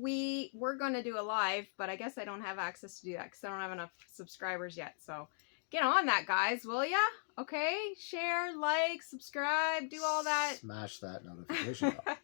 we were going to do a live, but I guess I don't have access to do that because I don't have enough subscribers yet. So get on that, guys, will ya? Okay, share, like, subscribe, do all that. Smash that notification bell.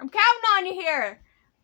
I'm counting on you here.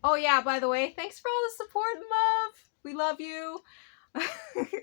Oh yeah, by the way, thanks for all the support and love. We love you.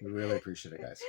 We really appreciate it, guys.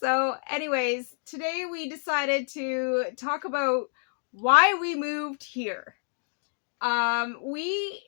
So anyways, today we decided to talk about why we moved here. We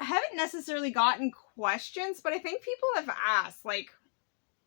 haven't necessarily gotten questions, but I think people have asked, like,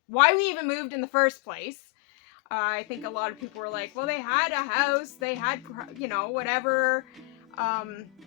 why we even moved in the first place. I think a lot of people were like, well, they had a house, they had, you know, whatever.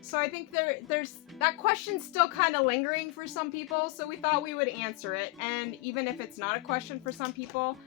So I think there's that question's still kind of lingering for some people, so we thought we would answer it. And even if it's not a question for some people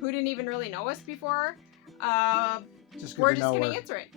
who didn't even really know us before, we're just going to answer it.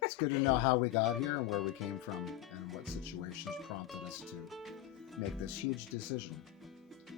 It's good to know how we got here and where we came from and what situations prompted us to make this huge decision.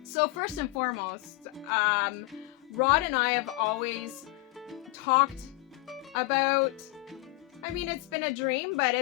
So first and foremost, Rod and I have always talked about, I mean, it's been a dream, but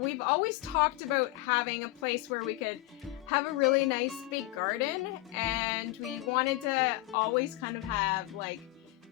we've always talked about having a place where we could have a really nice big garden, and we wanted to always kind of have like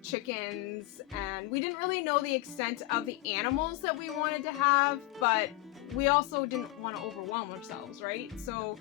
chickens, and we didn't really know the extent of the animals that we wanted to have, but we also didn't want to overwhelm ourselves, right? So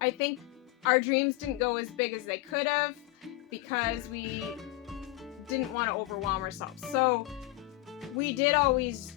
I think our dreams didn't go as big as they could have because we didn't want to overwhelm ourselves. So we did always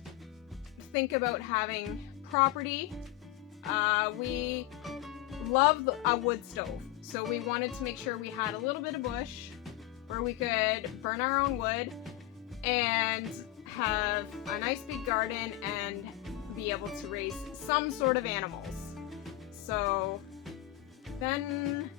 think about having property. We love a wood stove, so we wanted to make sure we had a little bit of bush where we could burn our own wood and have a nice big garden and be able to raise some sort of animals. So then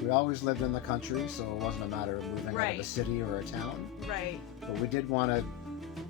we always lived in the country, so it wasn't a matter of moving out of a city or a town. Right. But we did want to,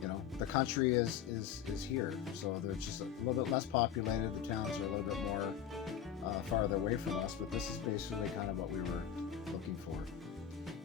you know, the country is here, so they're just a little bit less populated. The towns are a little bit more farther away from us, but this is basically kind of what we were looking for.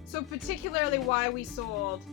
So particularly why we sold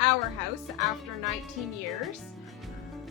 our house after 19 years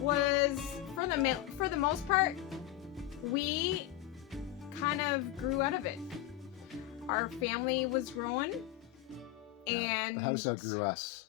was, for the most part, we kind of grew out of it. Our family was growing, and the house outgrew us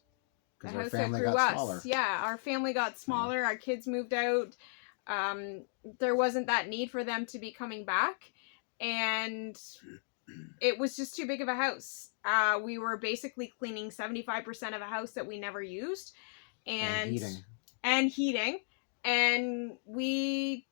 because our family outgrew got us. smaller. Yeah, our family got smaller. Our kids moved out. There wasn't that need for them to be coming back, and it was just too big of a house. We were basically cleaning 75% of a house that we never used, and heating, and we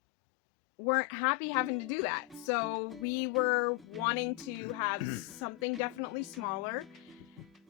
weren't happy having to do that. So we were wanting to have something definitely smaller,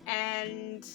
and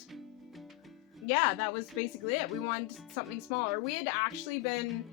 yeah, that was basically it. We wanted something smaller. We had actually been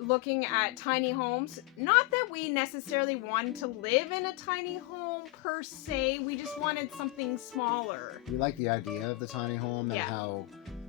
looking at tiny homes. Not that we necessarily wanted to live in a tiny home per se, we just wanted something smaller. We like the idea of the tiny home and how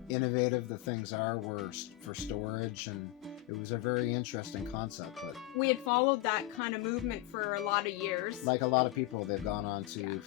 innovative the things were for storage, and it was a very interesting concept. But we had followed that kind of movement for a lot of years. Like a lot of people, they've gone on to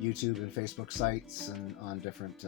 YouTube and Facebook sites and on different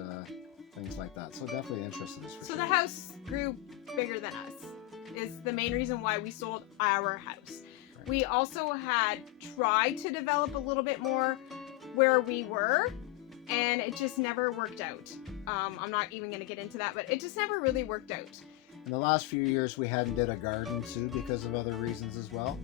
things like that. So definitely interested us for sure. So the house grew bigger than us is the main reason why we sold our house. Right. We also had tried to develop a little bit more where we were, and it just never worked out. I'm not even going to get into that, but it just never really worked out. In the last few years, we hadn't did a garden too because of other reasons as well.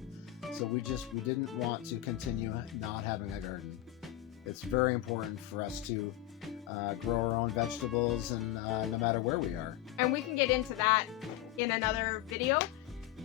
So we didn't want to continue not having a garden. It's very important for us to grow our own vegetables, and no matter where we are. And we can get into that in another video,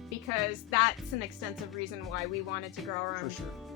because that's an extensive reason why we wanted to grow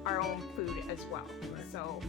our own food as well. Right. So,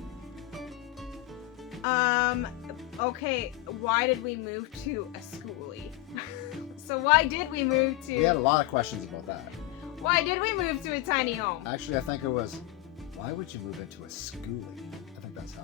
okay, why did we move to a Skoolie? So why did we move to... We had a lot of questions about that. Why did we move to a tiny home? Actually, I think it was, why would you move into a Skoolie? I think that's how.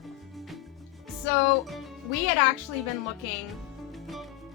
So we had actually been looking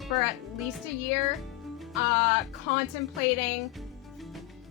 for at least a year, contemplating,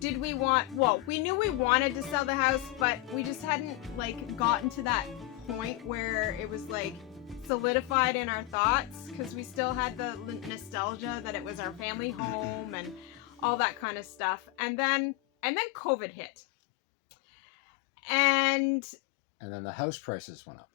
we knew we wanted to sell the house, but we just hadn't like gotten to that point where it was like solidified in our thoughts, because we still had the nostalgia that it was our family home and all that kind of stuff. And then COVID hit. And then the house prices went up.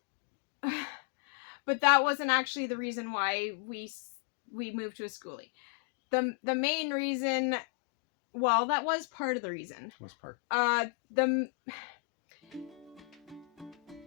but that wasn't actually the reason why we moved to a Skoolie. The main reason, well, that was part of the reason. Was part.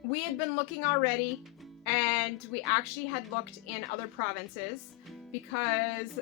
We had been looking already, and we actually had looked in other provinces because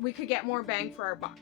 we could get more bang for our buck.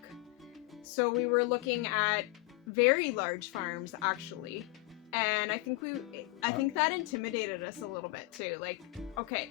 So we were looking at very large farms, actually. And I think that intimidated us a little bit too. Like, okay,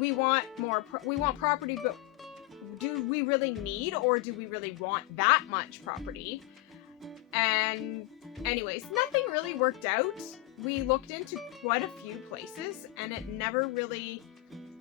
we want property, but do we really need, or do we really want that much property? And anyways, nothing really worked out. We looked into quite a few places, and it never really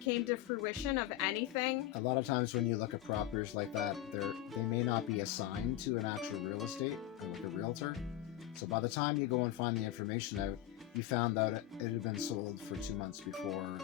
came to fruition of anything. A lot of times when you look at properties like that, they may not be assigned to an actual real estate, or like a realtor. So by the time you go and find the information out, you found out it had been sold for 2 months before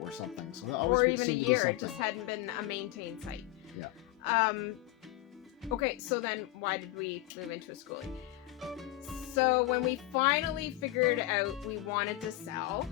or something. So or even a year. It just hadn't been a maintained site. Yeah. Okay, so then why did we move into a Skoolie? So when we finally figured out we wanted to sell,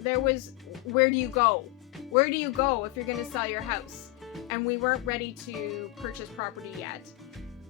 there was, where do you go? Where do you go if you're going to sell your house? And we weren't ready to purchase property yet.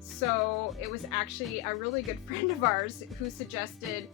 So it was actually a really good friend of ours who suggested,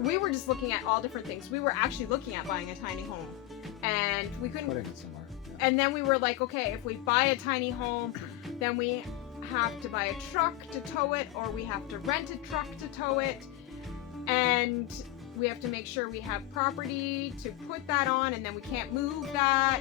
we were just looking at all different things. We were actually looking at buying a tiny home, and we couldn't putting it somewhere. Yeah. And then we were like, okay, if we buy a tiny home, then we have to buy a truck to tow it, or we have to rent a truck to tow it, and we have to make sure we have property to put that on, and then we can't move that.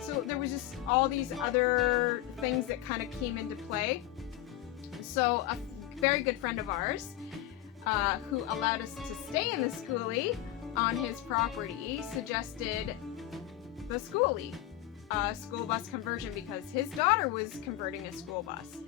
So there was just all these other things that kind of came into play. So a very good friend of ours, who allowed us to stay in the Skoolie on his property, suggested the Skoolie school bus conversion because his daughter was converting a school bus.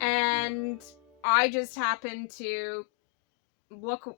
And I just happened to look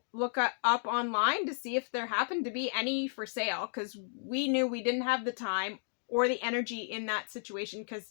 up online to see if there happened to be any for sale, because we knew we didn't have the time or the energy in that situation, because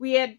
we had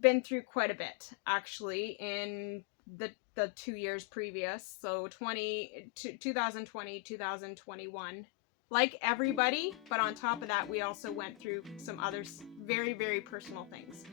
been through quite a bit actually in the 2 years previous, so 2020, 2021, like everybody. But on top of that, we also went through some other very, very personal things.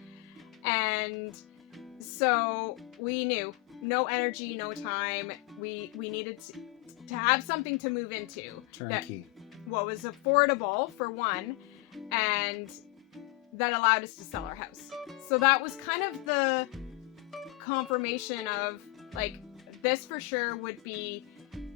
And so we knew no energy, no time. We needed to have something to move into. Turnkey. What was affordable, for one, and that allowed us to sell our house. So that was kind of the confirmation of, like, this for sure would be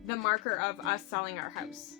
the marker of us selling our house.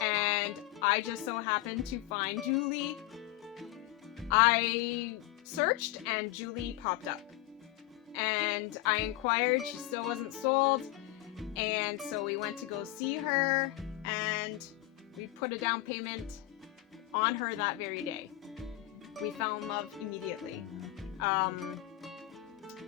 And I just so happened to find Julie. I searched and Julie popped up. And I inquired, she still wasn't sold. And so we went to go see her, and we put a down payment on her that very day. We fell in love immediately.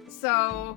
So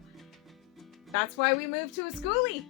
that's why we moved to a Skoolie.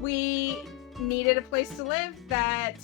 We needed a place to live that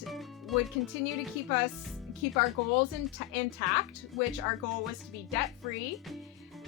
would continue to keep our goals intact, which our goal was to be debt-free,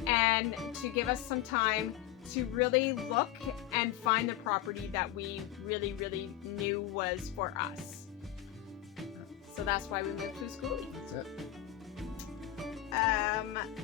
and to give us some time to really look and find the property that we really, really knew was for us. So that's why we moved to a Skoolie. That's it.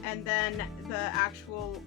And then the actual,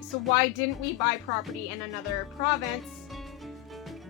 so why didn't we buy property in another province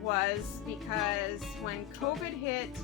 was because when COVID hit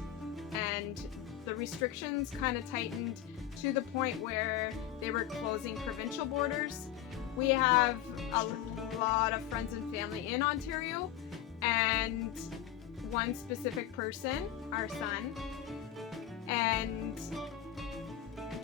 and the restrictions kind of tightened to the point where they were closing provincial borders. We have a lot of friends and family in Ontario, and one specific person, our son, and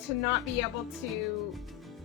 to not be able to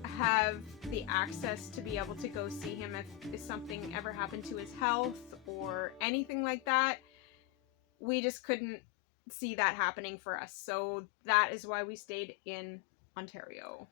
have the access to be able to go see him if something ever happened to his health or anything like that, we just couldn't see that happening for us. So that is why we stayed in Ontario.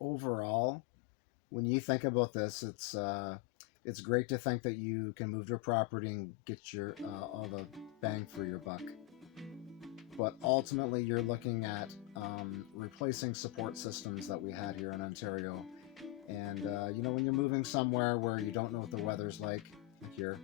Overall, when you think about this, it's great to think that you can move to a property and get your all the bang for your buck. but ultimately you're looking at replacing support systems that we had here in Ontario. And when you're moving somewhere where you don't know what the weather's like here,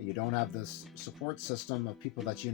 you don't have this support system of people that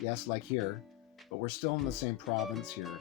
yes, like here, but we're still in the same province here.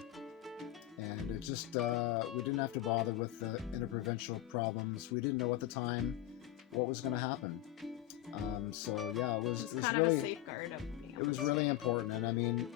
And it just, we didn't have to bother with the interprovincial problems. We didn't know at the time what was going to happen. So yeah, it was kind really of a safeguard of being it was really important. And I mean,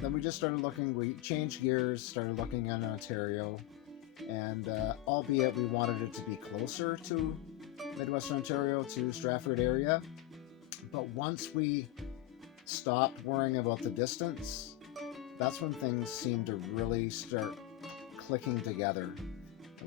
then we just started looking. We changed gears, started looking in Ontario, and albeit we wanted it to be closer to Midwestern Ontario, to Stratford area, but once we stopped worrying about the distance, that's when things seemed to really start clicking together.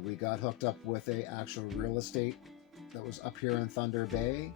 We got hooked up with a actual real estate that was up here in Thunder Bay,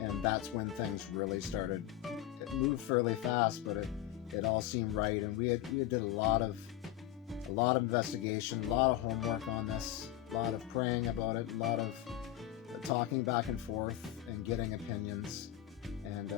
and that's when things really started. It moved fairly fast, but it all seemed right, and we did a lot of investigation, a lot of homework on this, a lot of praying about it, a lot of talking back and forth and getting opinions, and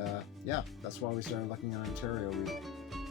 that's why we started looking at Ontario.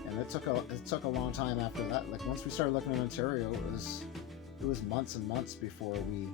And it took a long time after that. Like once we started looking at Ontario, it was months and months before we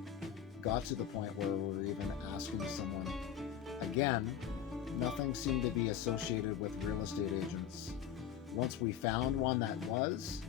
got to the point where we were even asking someone. Again, nothing seemed to be associated with real estate agents. Once we found one that was,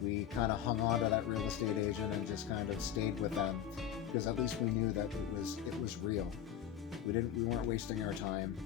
we kind of hung on to that real estate agent and just kind of stayed with them, because at least we knew that it was real. We weren't wasting our time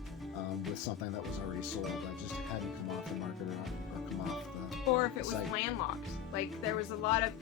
with something that was already sold, that just hadn't come off the market or come off the or if it was site. landlocked. Like there was a lot of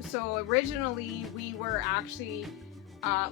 so originally we were actually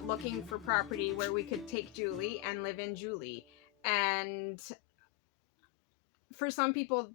looking for property where we could take Julie and live in Julie, and for some people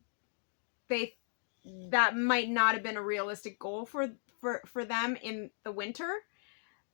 that might not have been a realistic goal for them in the winter,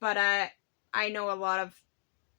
but I know a lot of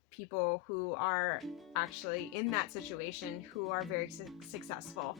people who are actually in that situation who are very successful,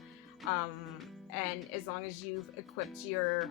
and as long as you've equipped your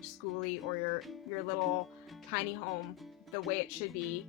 Skoolie or your little tiny home the way it should be,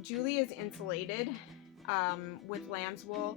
Julie is insulated with lamb's wool.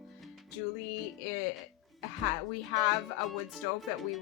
Julie, we have a wood stove that we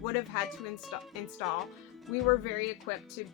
would have had to install. We were very equipped to,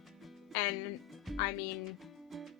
and I mean,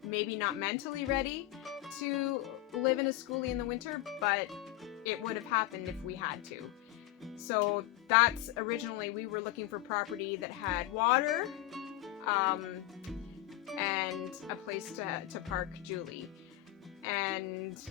maybe not mentally ready to live in a Skoolie in the winter, but it would have happened if we had to. So that's originally, we were looking for property that had water, and a place to park Julie, and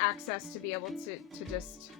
access to be able to just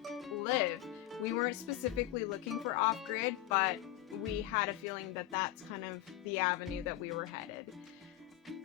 live. We weren't specifically looking for off-grid, but we had a feeling that that's kind of the avenue that we were headed.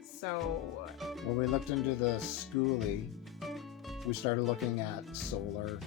So when we looked into the Skoolie, we started looking at solar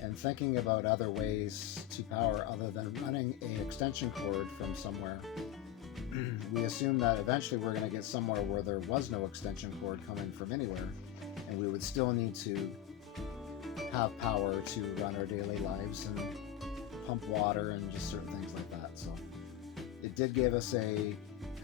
and thinking about other ways to power other than running an extension cord from somewhere. We assumed that eventually we're going to get somewhere where there was no extension cord coming from anywhere, and we would still need to have power to run our daily lives and pump water and just certain things like that. So it did give us a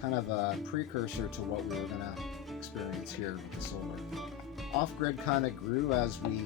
kind of a precursor to what we were going to experience here with the solar. Off-grid kind of grew as we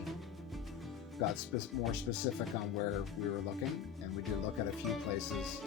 got more specific on where we were looking, and we did look at a few places.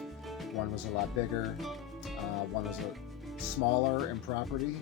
One was a lot bigger, one was a smaller in property,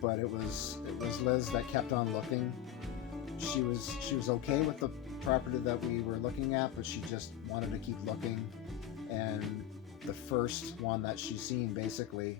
but it was Liz that kept on looking. She was okay with the property that we were looking at, but she just wanted to keep looking. And the first one that she's seen basically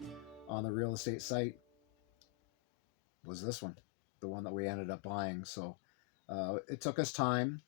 on the real estate site was this one, the one that we ended up buying. So it took us time.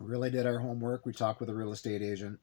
We really did our homework. We talked with a real estate agent.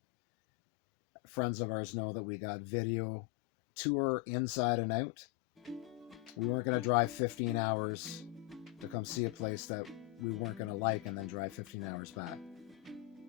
Friends of ours know that we got video tour inside and out. We weren't going to drive 15 hours to come see a place that we weren't going to like and then drive 15 hours back.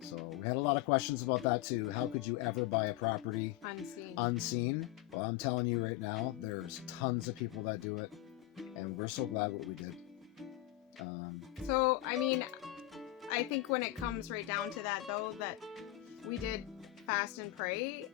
So we had a lot of questions about that too. How could you ever buy a property unseen? Well, I'm telling you right now, there's tons of people that do it, and we're so glad what we did. So, I mean, I think when it comes right down to that, though, that we did fast and pray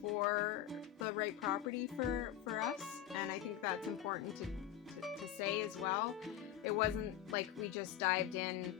for the right property for us, and I think that's important to say as well. It wasn't like we just dived in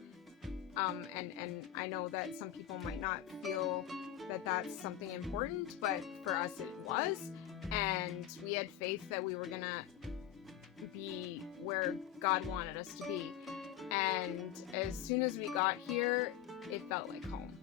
And I know that some people might not feel that that's something important, but for us it was. And we had faith that we were gonna be where God wanted us to be. And as soon as we got here, it felt like home.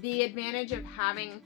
The advantage of having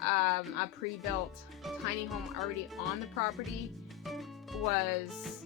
a pre-built tiny home already on the property was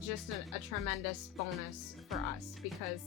just a tremendous bonus for us, because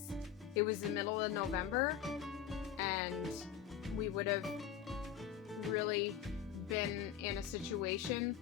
it was the middle of November and we would have really been in a situation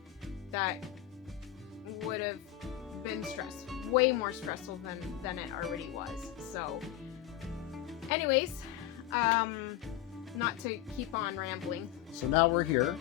that would have been way more stressful than it already was. So anyways, not to keep on rambling. So now we're here.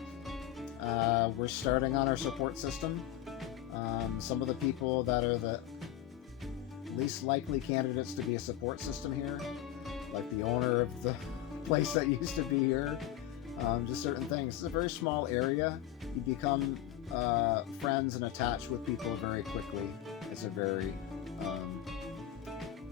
We're starting on our support system. Some of the people that are the least likely candidates to be a support system here, like the owner of the place that used to be here, just certain things. It's a very small area. You become friends and attached with people very quickly. It's a very,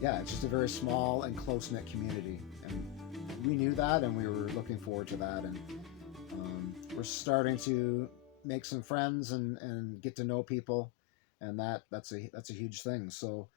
it's just a very small and close-knit community. And we knew that, and we were looking forward to that. And we're starting to make some friends and get to know people, and that's a huge thing. So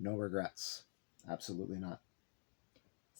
no regrets, absolutely not.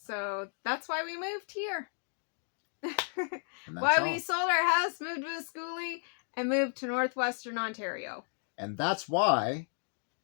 So that's why we moved here. Why we sold our house, moved to Skoolie, and moved to Northwestern Ontario. And that's why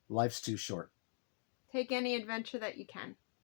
life's too short. Take any adventure that you can.